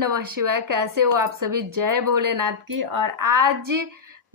नमः शिवाय। कैसे हो आप सभी? जय भोलेनाथ की। और आज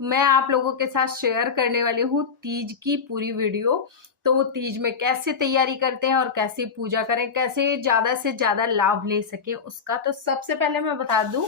मैं आप लोगों के साथ शेयर करने वाली हूँ तीज की पूरी वीडियो। तो तीज में कैसे तैयारी करते हैं और कैसे पूजा करें, कैसे ज़्यादा से ज़्यादा लाभ ले सके उसका। तो सबसे पहले मैं बता दूं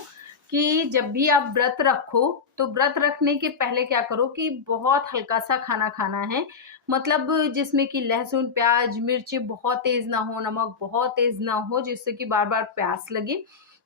कि जब भी आप व्रत रखो तो व्रत रखने के पहले क्या करो कि बहुत हल्का सा खाना खाना है। मतलब जिसमें कि लहसुन प्याज मिर्ची बहुत तेज ना हो, नमक बहुत तेज ना हो, जिससे कि बार बार प्यास लगे।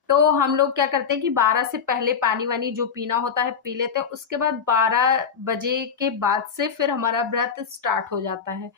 तो हम लोग क्या करते हैं कि 12 से पहले पानी वानी जो पीना होता है पी लेते हैं। उसके बाद 12 बजे के बाद से फिर हमारा व्रत स्टार्ट हो जाता है।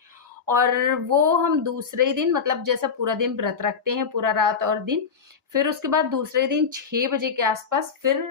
और वो हम दूसरे दिन, मतलब जैसा पूरा दिन व्रत रखते हैं, पूरा रात और दिन, फिर उसके बाद दूसरे दिन 6 बजे के आसपास फिर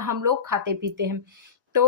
हम लोग खाते पीते हैं। तो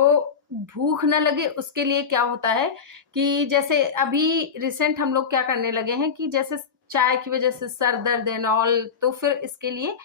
भूख न लगे उसके लिए क्या होता है कि जैसे अभी रिसेंट हम लोग क्या करने लगे हैं कि जैसे चाय की वजह से सर दर्द एंड ऑल, तो फिर इसके लिए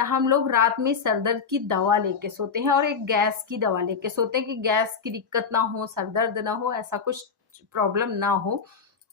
हम लोग रात में सर दर्द की दवा लेके सोते हैं और एक गैस की दवा लेके सोते हैं कि गैस की दिक्कत ना हो, सर दर्द ना हो, ऐसा कुछ प्रॉब्लम ना हो।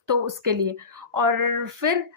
तो उसके लिए और फिर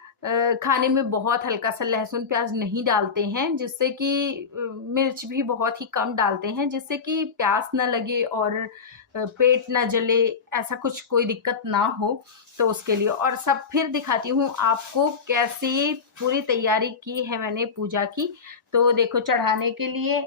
खाने में बहुत हल्का सा लहसुन प्याज नहीं डालते हैं, जिससे कि मिर्च भी बहुत ही कम डालते हैं, जिससे कि प्यास ना लगे और पेट ना जले, ऐसा कुछ कोई दिक्कत ना हो। तो उसके लिए और सब फिर दिखाती हूँ आपको कैसे पूरी तैयारी की है मैंने पूजा की। तो देखो, चढ़ाने के लिए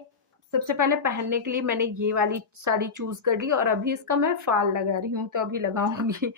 सबसे पहले पहनने के लिए मैंने ये वाली साड़ी चूज कर ली और अभी इसका मैं फाल लगा रही हूँ, तो अभी लगाऊंगी।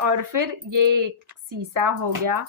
और फिर ये सीसा हो गया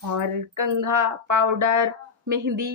और कंघा, पाउडर, मेहंदी,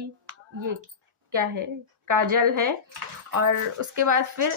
ये क्या है, काजल है। और उसके बाद फिर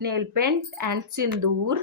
नेल पेंट एंड सिंदूर,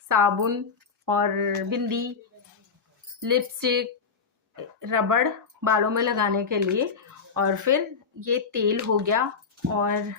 साबुन और बिंदी, लिपस्टिक, रबड़ बालों में लगाने के लिए। और फिर ये तेल हो गया और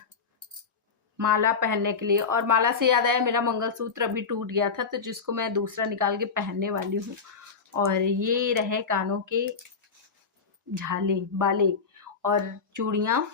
माला पहनने के लिए। और माला से याद आया, मेरा मंगलसूत्र अभी टूट गया था, तो जिसको मैं दूसरा निकाल के पहनने वाली हूँ। और ये रहे कानों के झाले बाले और चूड़ियाँ,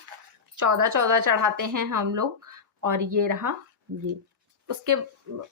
14 चढ़ाते हैं हम लोग। और ये रहा ये उसके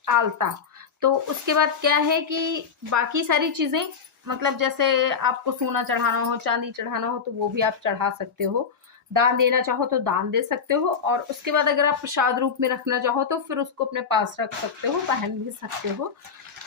आलता। तो उसके बाद क्या है कि बाकी सारी चीजें, मतलब जैसे आपको सोना चढ़ाना हो, चांदी चढ़ाना हो, तो वो भी आप चढ़ा सकते हो। दान देना चाहो तो दान दे सकते हो। और उसके बाद अगर आप प्रसाद रूप में रखना चाहो तो फिर उसको अपने पास रख सकते हो, पहन भी सकते हो।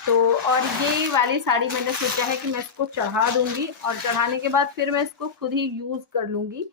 तो और ये वाली साड़ी मैंने सोचा है कि मैं इसको चढ़ा दूंगी और चढ़ाने के बाद फिर मैं इसको खुद ही यूज कर लूंगी,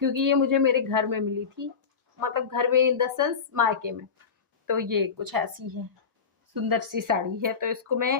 क्योंकि ये मुझे मेरे घर में मिली थी, मतलब घर में इन द सेंस मायके में। तो ये कुछ ऐसी है, सुंदर सी साड़ी है। तो इसको मैं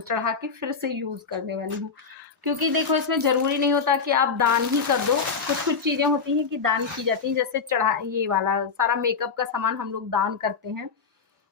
चढ़ा के फिर से यूज करने वाली हूँ, क्योंकि देखो इसमें जरूरी नहीं होता कि आप दान ही कर दो। कुछ कुछ चीजें होती हैं कि दान की जाती हैं, जैसे चढ़ा ये वाला सारा मेकअप का सामान हम लोग दान करते हैं।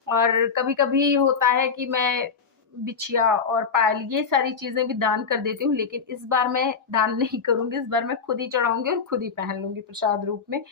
और कभी कभी होता है कि मैं बिछिया और पायल, ये सारी चीजें भी दान कर देती हूँ, लेकिन इस बार मैं दान नहीं करूंगी। इस बार मैं खुद ही चढ़ाऊंगी और खुद ही पहन लूंगी प्रसाद रूप में,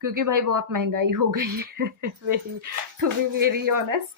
क्योंकि भाई बहुत महंगाई हो गई है very, to be very honest.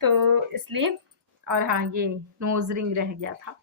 तो इसलिए। और हाँ, ये नोज रिंग रह गया था।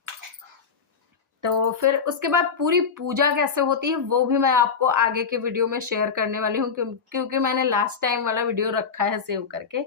तो फिर उसके बाद पूरी पूजा कैसे होती है वो भी मैं आपको आगे के वीडियो में शेयर करने वाली हूँ, क्योंकि मैंने लास्ट टाइम वाला वीडियो रखा है सेव करके।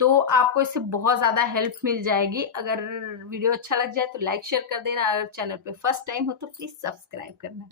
तो आपको इससे बहुत ज़्यादा हेल्प मिल जाएगी। अगर वीडियो अच्छा लग जाए तो लाइक शेयर कर देना। अगर चैनल पे फर्स्ट टाइम हो तो प्लीज़ सब्सक्राइब करना।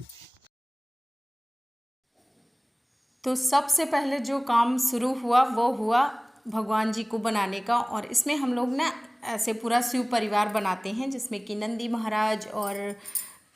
तो सबसे पहले जो काम शुरू हुआ वो हुआ भगवान जी को बनाने का। और इसमें हम लोग ना ऐसे पूरा शिव परिवार बनाते हैं, जिसमें कि नंदी महाराज और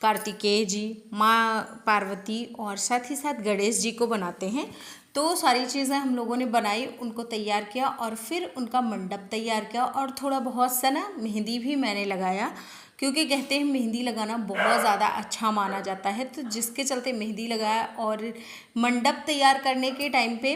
कार्तिकेय जी, माँ पार्वती और साथ ही साथ गणेश जी को बनाते हैं। तो सारी चीज़ें हम लोगों ने बनाई, उनको तैयार किया और फिर उनका मंडप तैयार किया। और थोड़ा बहुत सा ना मेहंदी भी मैंने लगाया, क्योंकि कहते हैं मेहंदी लगाना बहुत ज़्यादा अच्छा माना जाता है। तो जिसके चलते मेहंदी लगाया। और मंडप तैयार करने के टाइम पे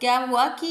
क्या हुआ कि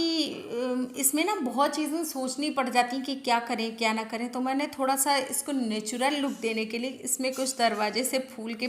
इसमें ना बहुत चीज़ें सोचनी पड़ जाती कि क्या करें क्या ना करें। तो मैंने थोड़ा सा इसको नेचुरल लुक देने के लिए इसमें कुछ दरवाजे से फूल के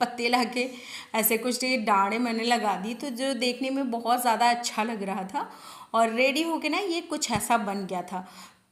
पत्ते ला के ऐसे कुछ ये डाढ़ें मैंने लगा दी, तो जो देखने में बहुत ज़्यादा अच्छा लग रहा था। और रेडी होके ना ये कुछ ऐसा बन गया था।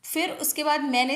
फिर उसके बाद मैंने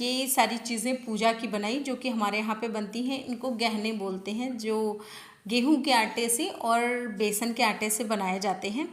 ये सारी चीज़ें पूजा की बनाई, जो कि हमारे यहाँ पे बनती हैं। इनको गहने बोलते हैं, जो गेहूं के आटे से और बेसन के आटे से बनाए जाते हैं।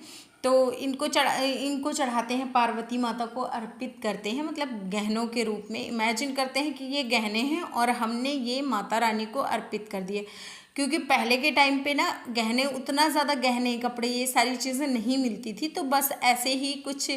तो इनको चढ़ाते हैं, पार्वती माता को अर्पित करते हैं, मतलब गहनों के रूप में। इमेजिन करते हैं कि ये गहने हैं और हमने ये माता रानी को अर्पित कर दिए, क्योंकि पहले के टाइम पे ना गहने, उतना ज़्यादा गहने, कपड़े, ये सारी चीज़ें नहीं मिलती थी, तो बस ऐसे ही कुछ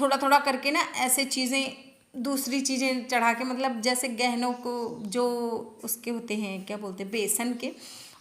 थोड़ा थोड़ा करके ना ऐसे चीज़ें, दूसरी चीज़ें चढ़ा के, मतलब जैसे गहनों को जो उसके होते हैं, क्या बोलते हैं, बेसन के,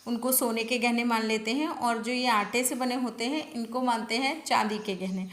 उनको सोने के गहने मान लेते हैं, और जो ये आटे से बने होते हैं इनको मानते हैं चांदी के गहने।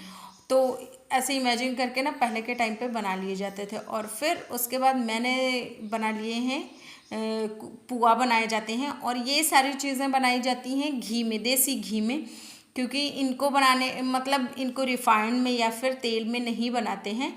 तो ऐसे इमेजिन करके ना पहले के टाइम पे बना लिए जाते थे। और फिर उसके बाद मैंने बना लिए हैं, पुआ बनाए जाते हैं, और ये सारी चीज़ें बनाई जाती हैं घी में, देसी घी में, क्योंकि इनको बनाने, मतलब इनको रिफाइंड में या फिर तेल में नहीं बनाते हैं।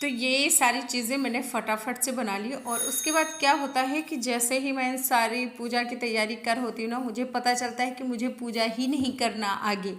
तो ये सारी चीज़ें मैंने फटाफट से बना ली। और उसके बाद क्या होता है कि जैसे ही मैं सारी पूजा की तैयारी कर होती हूँ ना, मुझे पता चलता है कि मुझे पूजा ही नहीं करना आगे।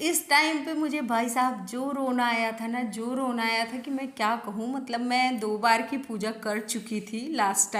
इस टाइम पे मुझे भाई साहब जो रोना आया था ना, जो रोना आया था कि मैं क्या कहूँ। मतलब मैं 2 बार की पूजा कर चुकी थी लास्ट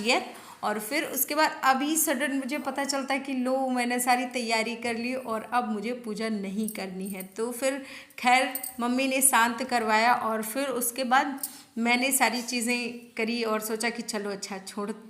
ईयर, और फिर उसके बाद अभी सडन मुझे पता चलता है कि लो, मैंने सारी तैयारी कर ली और अब मुझे पूजा नहीं करनी है। तो फिर खैर मम्मी ने शांत करवाया, और फिर उसके बाद मैंने सारी चीज़ें करी और सोचा कि चलो अच्छा,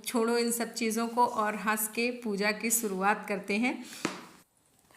छोड़ो इन सब चीज़ों को, और हंस के पूजा की शुरुआत करते हैं।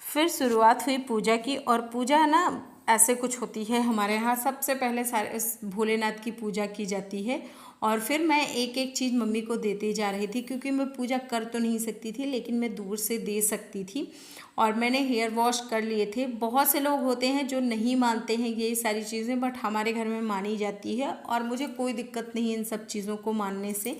फिर शुरुआत हुई पूजा की, और पूजा ना ऐसे कुछ होती है हमारे यहाँ। सबसे पहले सारे भोलेनाथ की पूजा की जाती है, और फिर मैं एक एक चीज़ मम्मी को देते जा रही थी, क्योंकि मैं पूजा कर तो नहीं सकती थी, लेकिन मैं दूर से दे सकती थी। और मैंने हेयर वॉश कर लिए थे। बहुत से लोग होते हैं जो नहीं मानते हैं ये सारी चीज़ें, बट हमारे घर में मानी जाती है, और मुझे कोई दिक्कत नहीं है इन सब चीज़ों को मानने से,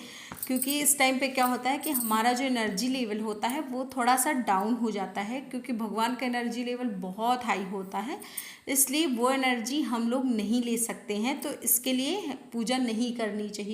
क्योंकि इस टाइम पे क्या होता है कि हमारा जो एनर्जी लेवल होता है वो थोड़ा सा डाउन हो जाता है, क्योंकि भगवान का एनर्जी लेवल बहुत हाई होता है, इसलिए वो एनर्जी हम लोग नहीं ले सकते हैं, तो इसके लिए पूजा नहीं करनी चाहिए।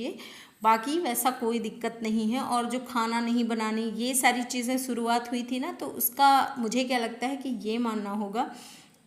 बाकी वैसा कोई दिक्कत नहीं है। और जो खाना नहीं बनानी, ये सारी चीज़ें शुरुआत हुई थी ना, तो उसका मुझे क्या लगता है कि ये मानना होगा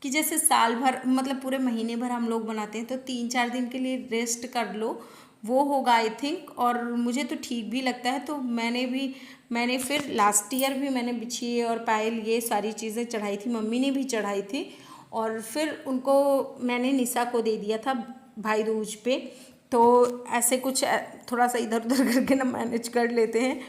कि जैसे साल भर, मतलब पूरे महीने भर हम लोग बनाते हैं, तो 3-4 दिन के लिए रेस्ट कर लो, वो होगा आई थिंक। और मुझे तो ठीक भी लगता है। तो मैंने फिर लास्ट ईयर भी मैंने बिछिए और पायल, ये सारी चीज़ें चढ़ाई थी, मम्मी ने भी चढ़ाई थी, और फिर उनको मैंने निशा को दे दिया था भाई दूज पे। तो ऐसे कुछ थोड़ा सा इधर उधर करके ना मैनेज कर लेते हैं।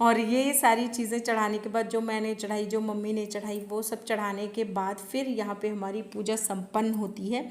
और ये सारी चीज़ें चढ़ाने के बाद, जो मैंने चढ़ाई, जो मम्मी ने चढ़ाई, वो सब चढ़ाने के बाद फिर यहाँ पे हमारी पूजा संपन्न होती है,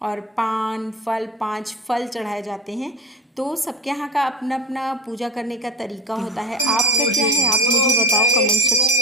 और 5 फल चढ़ाए जाते हैं। तो सबके यहाँ का अपना अपना पूजा करने का तरीका होता है। आपका क्या है, आप मुझे बताओ कमेंट सेक्शन।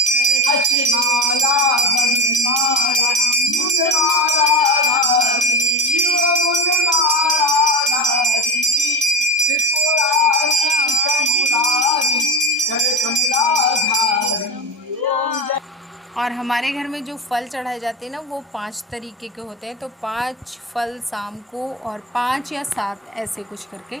और हमारे घर में जो फल चढ़ाए जाते हैं ना, वो 5 तरीके के होते हैं। तो 5 फल शाम को, और 5 या 7 ऐसे कुछ करके,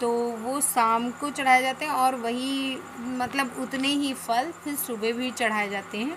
तो वो शाम को चढ़ाए जाते हैं, और वही मतलब उतने ही फल फिर सुबह भी चढ़ाए जाते हैं।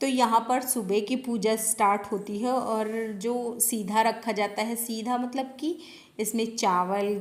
तो यहाँ पर सुबह की पूजा स्टार्ट होती है, और जो सीधा रखा जाता है, सीधा मतलब कि इसमें चावल,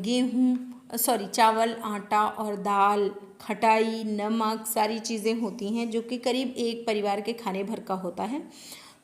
आटा और दाल, खटाई, नमक, सारी चीज़ें होती हैं, जो कि करीब एक परिवार के खाने भर का होता है।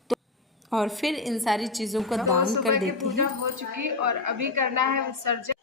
तो और फिर इन सारी चीज़ों को दान कर देते हैं। हो चुकी, और अभी करना है विसर्जन।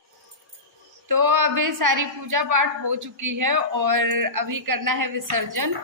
तो अभी सारी पूजा पाठ हो चुकी है, और अभी करना है विसर्जन।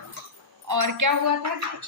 और क्या हुआ था कि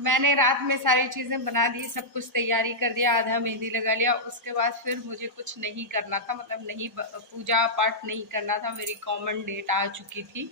मैंने रात में सारी चीज़ें बना दी, सब कुछ तैयारी कर दिया, आधा मेहंदी लगा लिया। उसके बाद फिर मुझे कुछ नहीं करना था, मतलब नहीं, पूजा पाठ नहीं करना था। मेरी कॉमन डेट आ चुकी थी,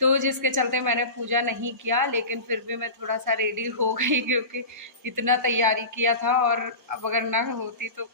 तो जिसके चलते मैंने पूजा नहीं किया। लेकिन फिर भी मैं थोड़ा सा रेडी हो गई, क्योंकि इतना तैयारी किया था, और अब अगर ना होती तो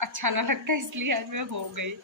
अच्छा ना लगता, इसलिए आज मैं हो गई।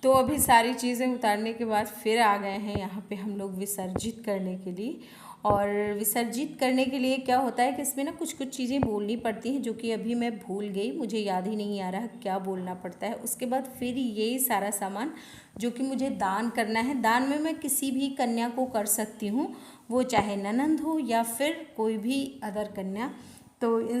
तो अभी सारी चीज़ें उतारने के बाद फिर आ गए हैं यहाँ पे हम लोग विसर्जित करने के लिए। और विसर्जित करने के लिए क्या होता है कि इसमें ना कुछ कुछ चीज़ें बोलनी पड़ती हैं, जो कि अभी मैं भूल गई, मुझे याद ही नहीं आ रहा क्या बोलना पड़ता है। उसके बाद फिर ये सारा सामान जो कि मुझे दान करना है, दान में मैं किसी भी कन्या को कर सकती हूँ, वो चाहे ननंद हो या फिर कोई भी अदर कन्या। तो इन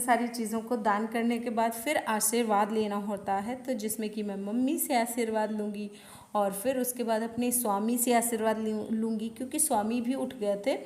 सारी चीज़ों को दान करने के बाद फिर आशीर्वाद लेना होता है, तो जिसमें कि मैं मम्मी से आशीर्वाद लूँगी और फिर उसके बाद अपने स्वामी से आशीर्वाद लूँगी, क्योंकि स्वामी भी उठ गए थे,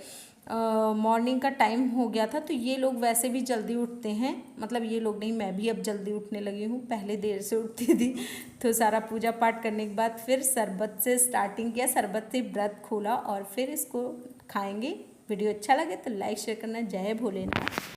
मॉर्निंग का टाइम हो गया था। तो ये लोग वैसे भी जल्दी उठते हैं, मतलब ये लोग नहीं, मैं भी अब जल्दी उठने लगी हूँ, पहले देर से उठती थी। तो सारा पूजा पाठ करने के बाद फिर शरबत से स्टार्टिंग किया, शरबत से व्रत खोला और फिर इसको खाएंगे। वीडियो अच्छा लगे तो लाइक शेयर करना। जय भोलेनाथ।